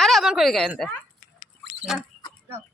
আরে আমার করে কেন দে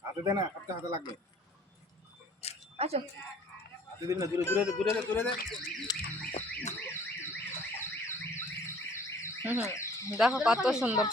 হাতে দে না, হাতে লাগবে। আচ্ছা হাতে দিবি না, দূরে দে। দেখো কত সুন্দর।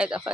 এই দেখো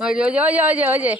ওই যে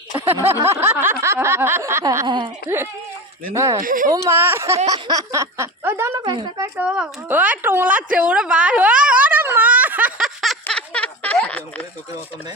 ও মা ওই দাও না কয়েকটা বাবা ও টোলাচ্ছে ওরে বাস ওরে মা তোকে মতন নে।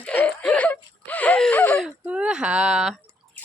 হ্যাঁ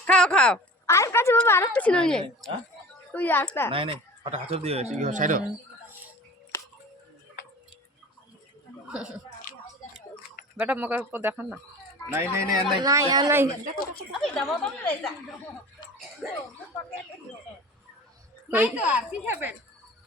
খাও আর কাছে বাবা আরেকটা ছিল ওই যে হ্যাঁ? ওই যে আরেকটা নাই ওটা হাতের দিয়ে সাইড। বেটা মুখের উপর দেখান না নাই আর নাই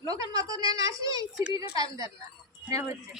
লোকের মতো নেন আসি সিঁড়িতে টাইম দেন না হচ্ছে